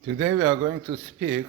Today we are going to speak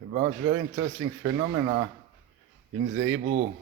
about very interesting phenomena in the Hebrew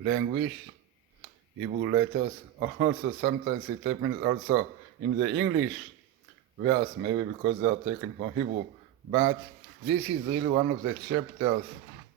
language, Hebrew letters. Also, sometimes it happens also in the English verse, maybe because they are taken from Hebrew. But this is really one of the chapters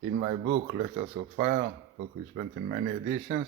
in my book, Letters of Fire, book which went in many editions.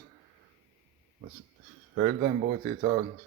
Feldheim brought it out.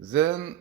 Then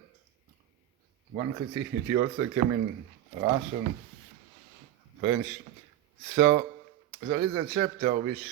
one could see it also came in Russian, French. So there is a chapter which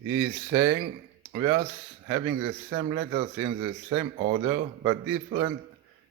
is saying we are having the same letters in the same order, but different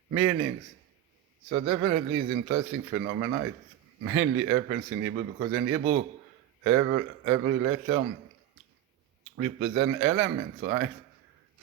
meanings. So definitely it's an interesting phenomena. It mainly happens in Hebrew because in Hebrew every letter represents elements, right?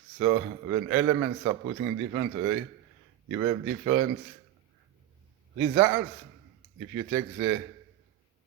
So when elements are put in different way, you have different results. If you take the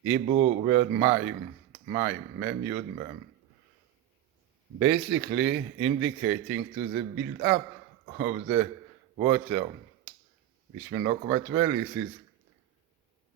Hebrew word mime, mem, yud, mem, basically indicating to the build-up of the water, which we know quite well. This is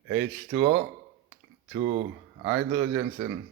H2O, two hydrogens and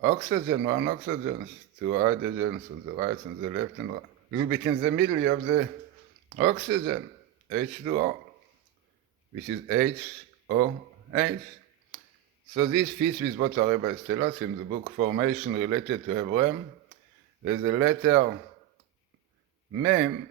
oxygen, one oxygen, two hydrogens on the right and the left and right. A little bit in the middle you have the oxygen, H2O, which is HOH. So this fits with what our rabbis tell us in the book Formation related to Abraham. There's a letter Mem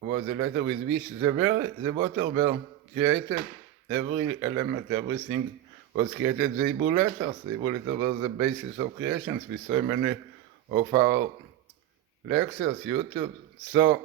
was a letter with which the water were created. Every element, everything was created. The Hebrew letters. The Hebrew letters were the basis of creations with so many of our lectures, YouTube. So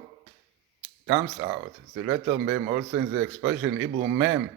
comes out the letter Mem also in the expression Hebrew Mem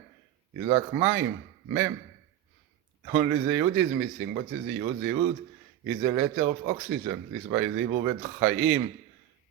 is like mime, Mem. Only the Yud is missing. What is the Yud? The Yud is the letter of oxygen. This is why the Hebrew word Chaim.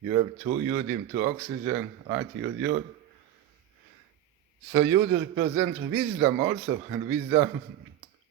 You have two Yudim, two oxygen, right? Yud, Yud. So Yud represents wisdom also, and wisdom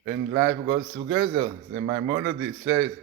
and life goes together. The Maimonides says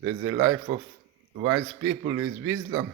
that the life of wise people is wisdom.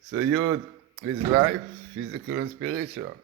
So Yud is life, physical and spiritual.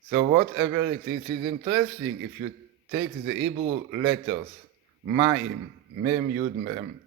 So whatever it is interesting. If you take the Hebrew letters, Ma'im, Mem, Yud, Mem,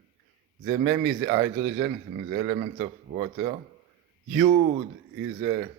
the Mem is the hydrogen, the element of water. Yud is the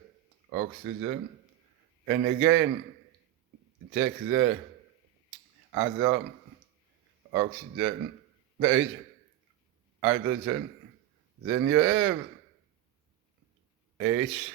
oxygen. And again, take the other oxygen, the hydrogen. Then you have H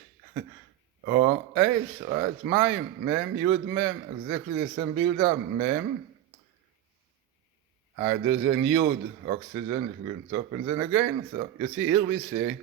or H, right? Mime, Mem, Yud, Mem, exactly the same build-up. Mem, hydrogen, Yud, oxygen, if you on top, and then again. So you see, here we say,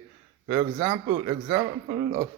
for example of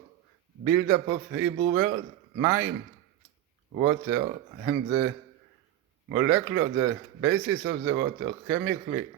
build-up of Hebrew word, mime, water, and the molecular, the basis of the water, chemically.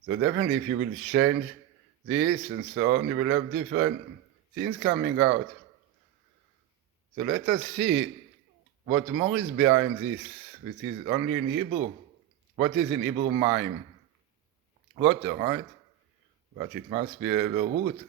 So definitely if you will change this and so on, you will have different things coming out. So let us see what more is behind this, which is only in Hebrew. What is in Hebrew mime? Water, right? But it must be a root.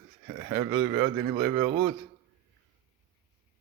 Every word in Hebrew has a root.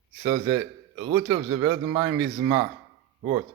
So the root of the word mime is ma. What?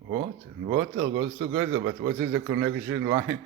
What? And water goes together, but what is the connection? Why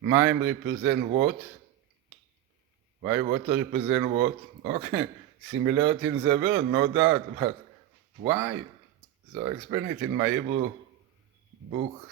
mime represent what? Why water represent what? Okay, similarity in the word, no doubt, but why? So I explain it in my Hebrew book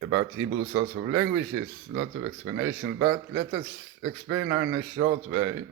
about Hebrew source of languages, a lot of explanation, but let us explain now in a short way.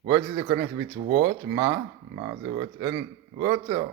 What is the connection between what, ma, the word, and water?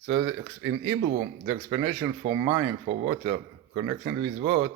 So in Hebrew, the explanation for mime, for water, connection with what,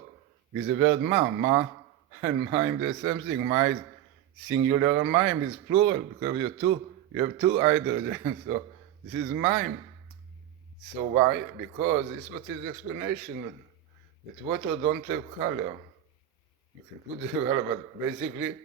is the word ma, and mime the same thing. Ma is singular and mime is plural, because you have two hydrogens, so this is mime. So why? Because this is what is the explanation, that water don't have color. You can put the color, but basically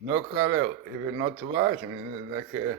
no color, even not white. I mean, like a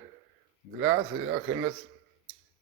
glass, you cannot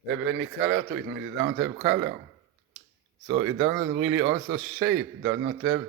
have any color to it. I mean, it don't have color. So it doesn't really also shape, does not have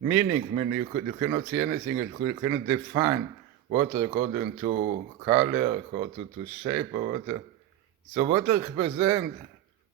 meaning. I mean, you cannot see anything, you cannot define water according to color, according to shape of water. So water represents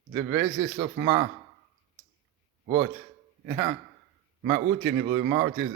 the basis of ma. What? Yeah. Ma'ut in Hebrew, ma'ut is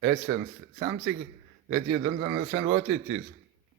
essence, something that you don't understand what it is.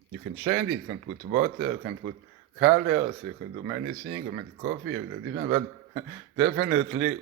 You can change it, you can put water, you can put colors, you can do many things, you can make coffee, different, but definitely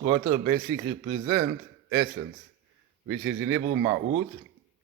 water basically represents essence, which is in Hebrew ma'ut,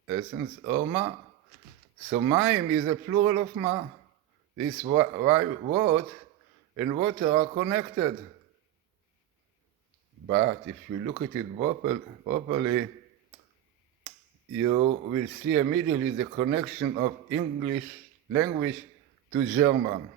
essence, or ma. So ma'im is a plural of ma. This why what and water are connected. But if you look at it properly, you will see immediately the connection of English language to German.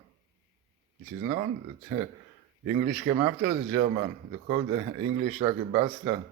It is known that English came after the German. They called the English like a bastard,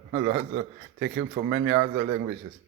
taken from many other languages.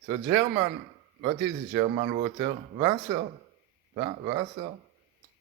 So German, what is German water? Wasser. Wasser.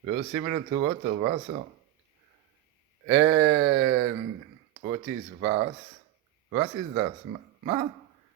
Very similar to water, Wasser. And what is was? Was is das? Ma?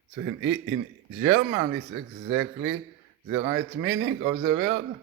So in German, it's exactly the right meaning of the word.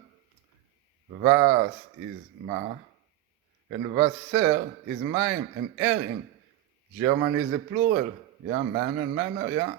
Was is ma, and Wasser is mine, and in German is the plural, yeah, man and manner, yeah.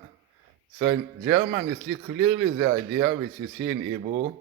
So in German, you see clearly the idea which you see in Hebrew.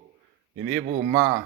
In Hebrew, ma,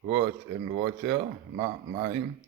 what and water, ma, mine.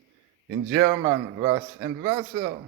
In German, was and Wasser.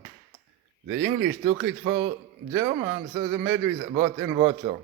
The English took it for German, so they made it what and water.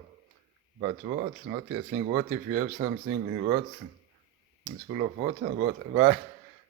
But what? Not a thing. What if you have something in what? It's full of water? What? Well,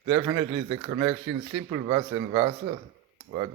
definitely the connection, simple was and Wasser. What?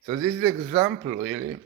So this is an example, really,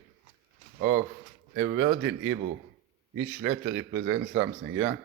of a word in Hebrew. Each letter represents something, yeah?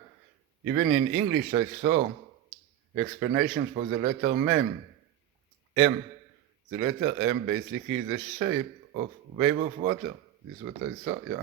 Even in English, I saw explanations for the letter mem. M. The letter M basically is the shape of wave of water. This is what I saw, yeah.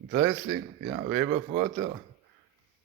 Interesting, yeah, wave of water.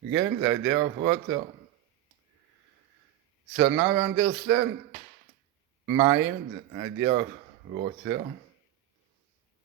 Again, the idea of water. So now I understand the idea of water,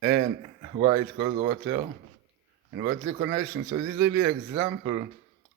and why it's called water, and what's the connection. So this is really an example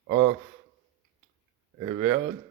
of a word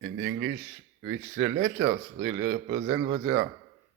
in English which the letters really represent what they are.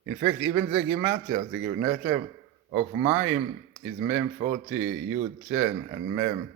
In fact, even the gematria, the gematria of Maim is Mem 40, Yud 10, and Mem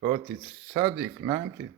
40, Tzadik 90.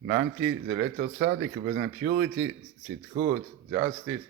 90, the letter Tzadik represents purity, Tzidkut, justice,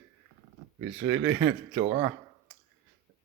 which really Torah.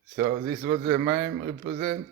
So this is what the Maim represent.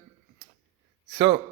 So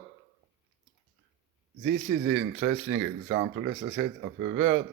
this is an interesting example, as I said, of a word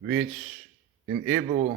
which in Hebrew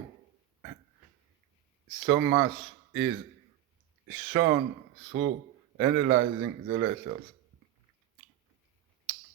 so much is shown through analyzing the letters.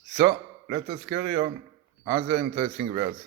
So let us carry on. Other interesting words.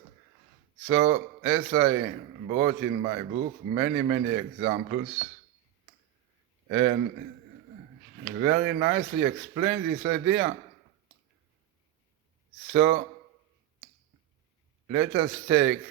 So as I brought in my book many examples and very nicely explain this idea. So let us take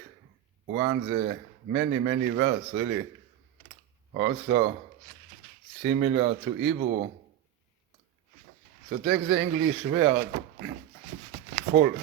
the many words, really, also similar to Hebrew. So take the English word, false.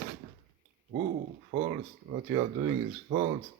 Ooh, false. What you are doing is false.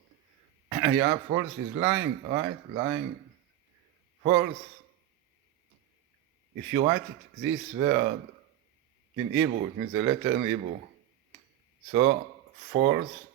Yeah, false is lying, right? Lying. False. If you write this word in Hebrew, it means a letter in Hebrew. So false,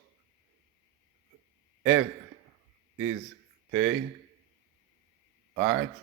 F is pay, right?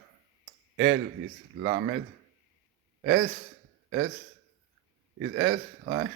L is lamed, S is S, right?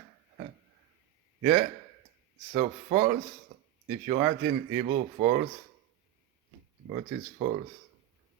Yeah, so false, if you write in Hebrew false, what is false?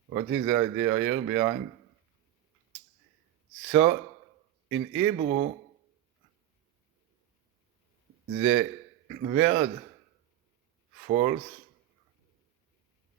What is the idea here behind? So in Hebrew, the word false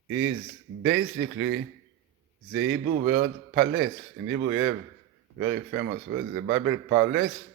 is basically the Hebrew word pales. In Hebrew you have very famous word, the Bible pales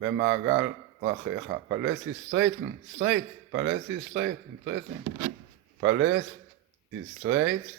במעגל דרכיך. Pales is straight. Pales is straight. Interesting. Pales is straight.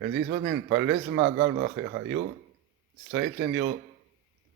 And this what means, pales במעגל דרכיך. You straighten your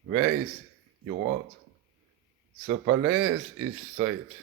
ways, your word. So Pales is straight.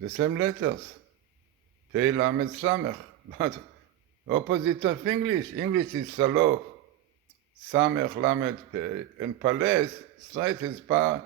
The same letters. Pei Lamed Samech. But opposite of English. English is Salof. Samech Lamed Pei. And Pales, straight is Pei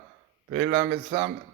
Lamed Samech.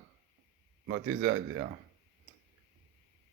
What is the idea?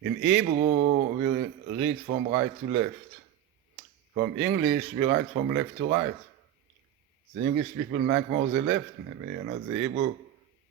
In Hebrew, we read from right to left. From English, we write from left to right. The English people make more the left, the Hebrew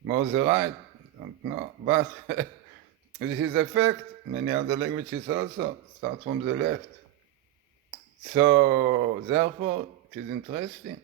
more the right. Don't know. But this is a fact. Many other languages also start from the left. So, therefore, it is interesting.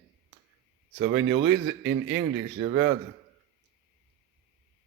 So when you read in English the word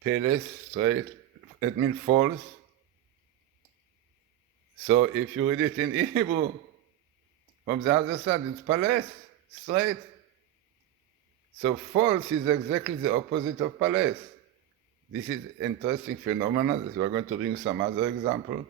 Peles, straight, it means false. So if you read it in Hebrew, from the other side, it's Pales, straight. So false is exactly the opposite of Pales. This is interesting phenomenon. We are going to bring some other example.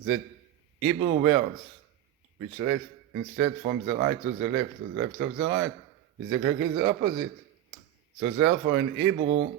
That Hebrew words, which read instead from the right to the left of the right, is exactly the opposite. So therefore in Hebrew,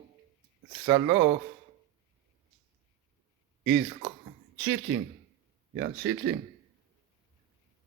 Salof is cheating. Yeah, cheating.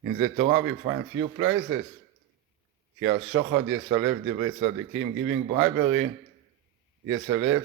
In the Torah we find few places. כי השוחד יסלף דברי צדיקים, giving bribery, יסלף,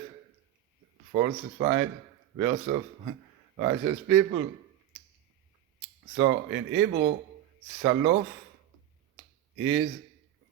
falsified verse of righteous people. So in Hebrew, salof is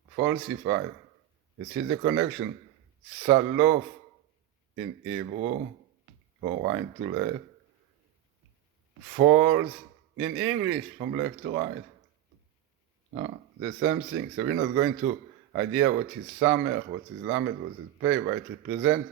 falsified. You see the connection. Salof in Hebrew, from right to left, false in English, from left to right. No? The same thing. So we're not going to idea what is Samech, what is Lamed, what is Pei, why it represents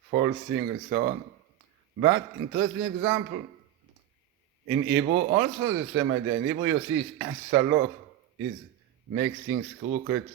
false thing and so on. But interesting example. In Hebrew, also the same idea. In Hebrew, you see Salof is makes things crooked,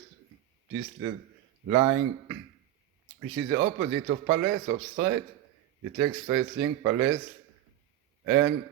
twisted, lying, which is the opposite of Pales, of straight. You take straight thing, Pales, and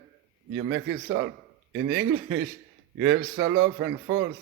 you make it solve. In English, you have Salof and false.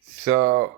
So,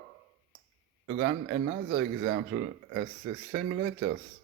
again, another example as the same letters.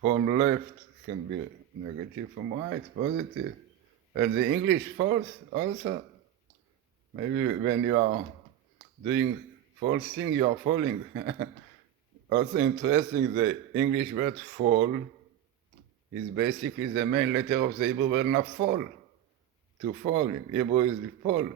From left can be negative, from right, positive. And the English false also. Maybe when you are doing false thing, you are falling. Also interesting, the English word fall is basically the main letter of the Hebrew word nafol. To fall. In Hebrew is fall.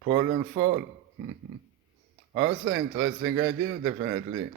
Fall and fall. Also interesting idea, definitely.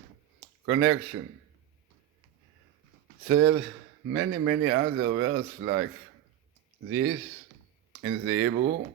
Connection. So there are many, many other words like this in the Hebrew.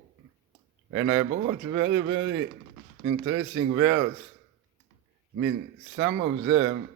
And I brought very, very interesting words. I mean, some of them,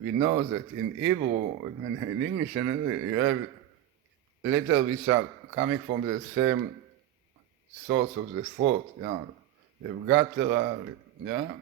we know that in Hebrew, in English, you have letters which are coming from the same source of the throat. Yeah. You have guttural, yeah.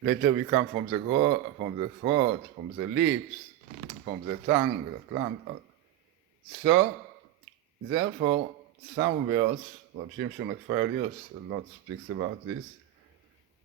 Later we come from the throat, from the lips, from the tongue, the plant. So, therefore, some words, Rabbi Shimshon Raphael a lot speaks about this,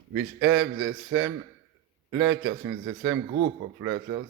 which have the same letters, in the same group of letters,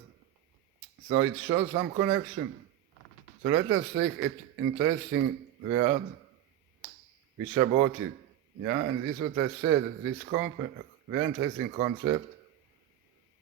so it shows some connection. So let us take an interesting word, which I brought it. Yeah, and this is what I said, this very interesting concept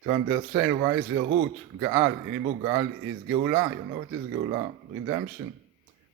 to understand why is the root, Gaal. In Hebrew, Gaal is Geula. You know what is Geula? Redemption,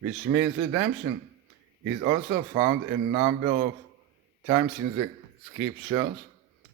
which means redemption. Is also found a number of times in the scriptures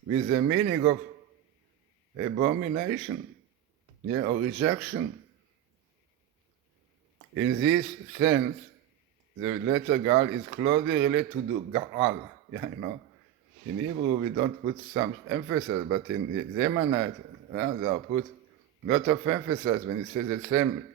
with the meaning of abomination, yeah, or rejection. In this sense, the letter Gal is closely related to the Gaal. Yeah, you know. In Hebrew, we don't put some emphasis, but in the Zemanite, they are put a lot of emphasis when it says the same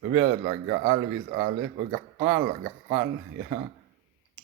word, like Gaal with Aleph, or Gaal, yeah,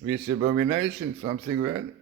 with abomination, something weird.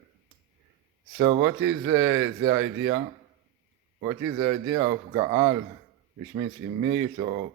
So what is the idea? What is the idea of Gaal, which means emit or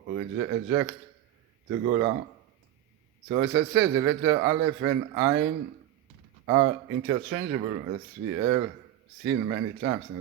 eject to Gola? So as I said, the letter Aleph and Ayin are interchangeable, as we have seen many times.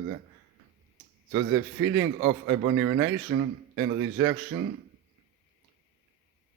So the feeling of abomination and rejection,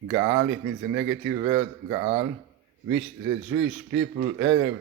Gaal, it means the negative word Gaal, which the Jewish people have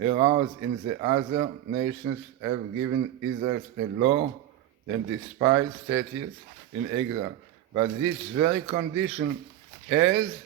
aroused in the other nations, have given Israel a law and despised status in exile. But this very condition has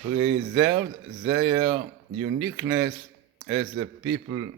preserved their uniqueness as the people,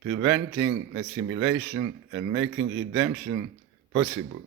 preventing assimilation and making redemption possible.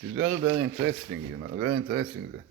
It's very, very interesting, very interesting. The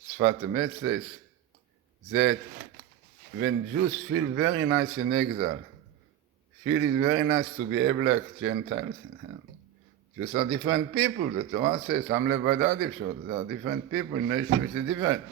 Sfat Emet says that when Jews feel very nice in exile, feel it's very nice to behave like Gentiles. Jews are different people. The Torah says, Am levadad ivshot. They are different people, nation which is different.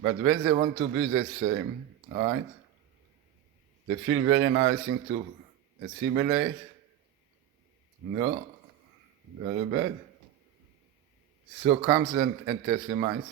But when they want to be the same, right, they feel very nice to assimilate. No, very bad. So comes the anti-Semites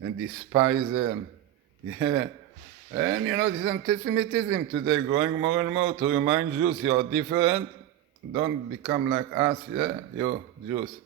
and despise them. Yeah. And this anti-Semitism today going more and more to remind Jews you are different. Don't become like us, you're Jews.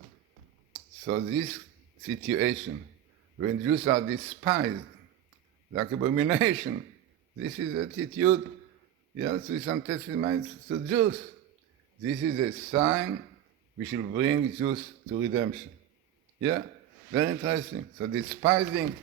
So this situation, when Jews are despised, like abomination, this is attitude, with anti-Semites to Jews. This is a sign we should bring Jews to redemption. Yeah, very interesting. So despising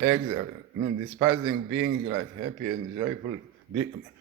exile, despising being like happy and joyful,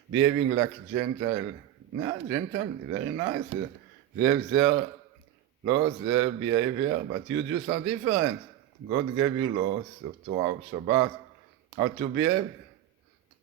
behaving like Gentile. No, Gentile, very nice. They have their laws, their behavior, but you Jews are different. God gave you laws of Torah, Shabbat, how to behave.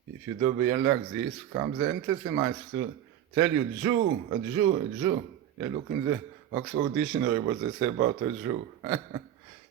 If you don't behave like this, comes the anti-Semites to tell you, Jew, a Jew, a Jew. You look in the Oxford Dictionary what they say about a Jew.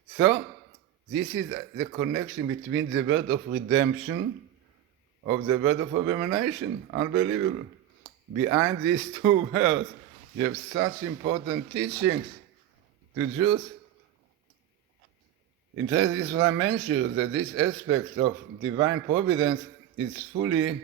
So, this is the connection between the word of redemption of the word of abomination. Unbelievable. Behind these two words, you have such important teachings to Jews. Interesting is what I mentioned, that this aspect of divine providence is fully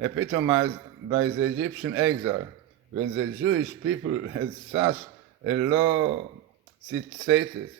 epitomized by the Egyptian exile, when the Jewish people had such a low status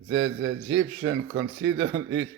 that the Egyptian considered it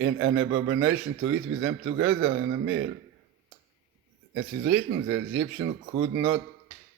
an abomination to eat with them together in a meal. As is written, the Egyptian could not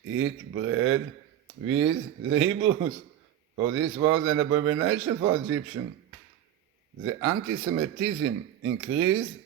eat bread with the Hebrews, for this was an abomination for Egyptians. The anti-Semitism increased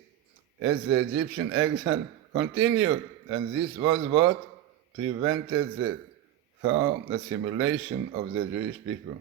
as the Egyptian exile continued, and this was what prevented the thorough assimilation of the Jewish people.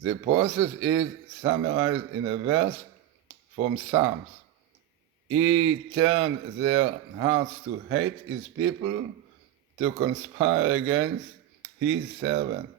The process is summarized in a verse from Psalms. He turned their hearts to hate his people, to conspire against his servant.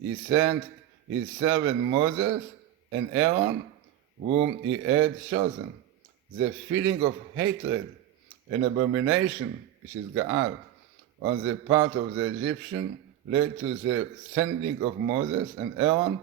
He sent his servant Moses and Aaron, whom he had chosen. The feeling of hatred and abomination, which is Gaal, on the part of the Egyptian led to the sending of Moses and Aaron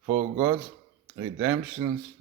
for God's redemptions,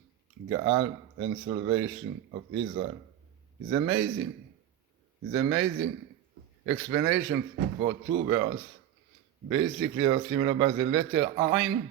Gaal, and salvation of Israel. It's amazing. It's amazing explanation for two verses. Basically, are similar, but the letter Ayin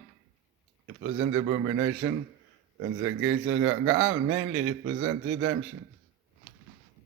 represents abomination, and the letter Gaal mainly represents redemption.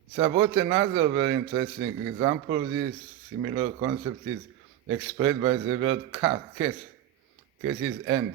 So I brought another very interesting example of this similar concept is expressed by the word kes. Kes is end.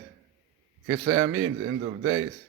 Kesaya means end of days.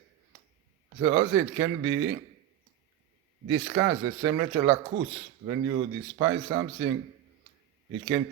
So also it can be discussed, the same letter lakus. When you despise something, it can,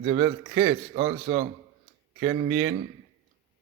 the word kes also can mean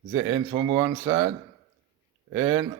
the end from one side, and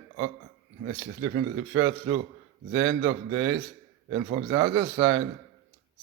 it definitely refers to the end of days, and from the other side,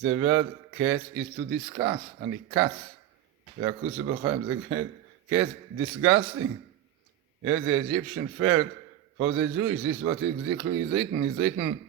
the word kes is to discuss, and it kas. The kes, disgusting. Yes, the Egyptian felt for the Jews, this is what exactly is written. It's written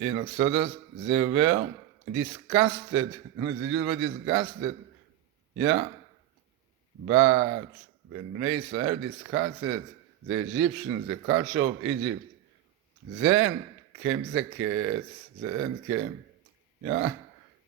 in Exodus, they were disgusted. The Jews were disgusted. Yeah? But when Bnei Israel discussed the Egyptians, the culture of Egypt. Then came the case, the end came. Yeah?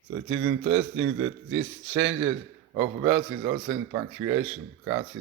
So it is interesting that this changes of words is also in punctuation. Kas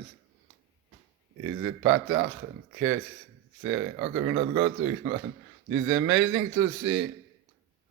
is a patach and kes. Say, okay, we'll not go to it, but it's amazing to see,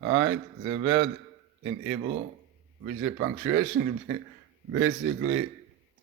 right? The word in Hebrew, which the punctuation basically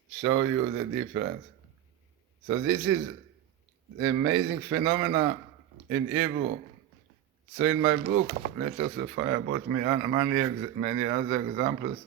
show you the difference. So this is the amazing phenomena in Hebrew. So in my book, Letters of Fire, I brought me many other examples.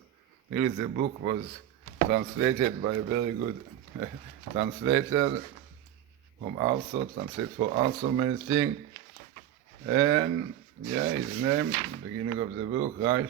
Really, the book was translated by a very good translator from also, translated for also many things. And yeah, his name, beginning of the book, right,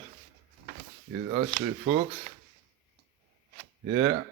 is Oshri Fuchs. Yeah,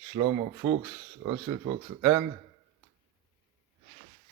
Shlomo Fuchs, Oshri Fuchs, and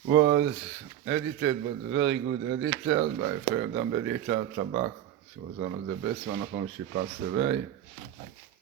was edited, but very good editor by Ferdinand editor Tabak. She was one of the best one of whom she passed away.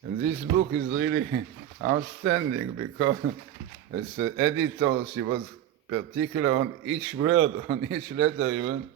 And this book is really outstanding because as an editor, she was particular on each word, on each letter even,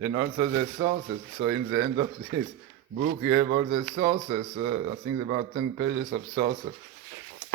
and also the sources. So in the end of this book, you have all the sources. I think about 10 pages of sources.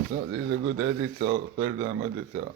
So this is a good editor, Ferdinand editor.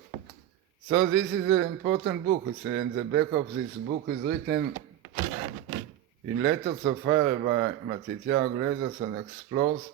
So this is an important book. It's in the back of this book is written in Letters of Fire by Matityahu Glazerson explores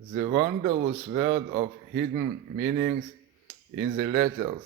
the wondrous world of hidden meanings in the letters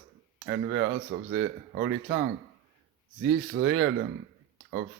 and words of the Holy Tongue. This realm of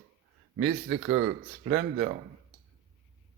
mystical splendor,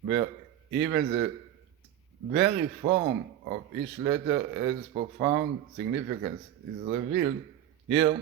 where even the very form of each letter has profound significance, is revealed here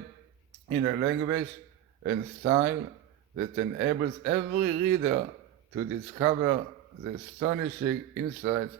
in a language and style that enables every reader to discover the astonishing insights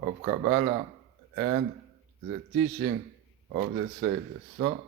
of Kabbalah and the teaching of the sages. So,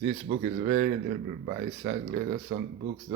this book is available by site Glazerson Books,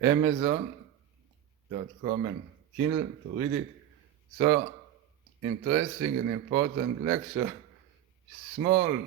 Amazon.com and Kindle to read it. So, interesting and important lecture, small,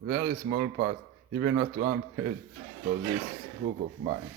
very small part, even not one page for this book of mine.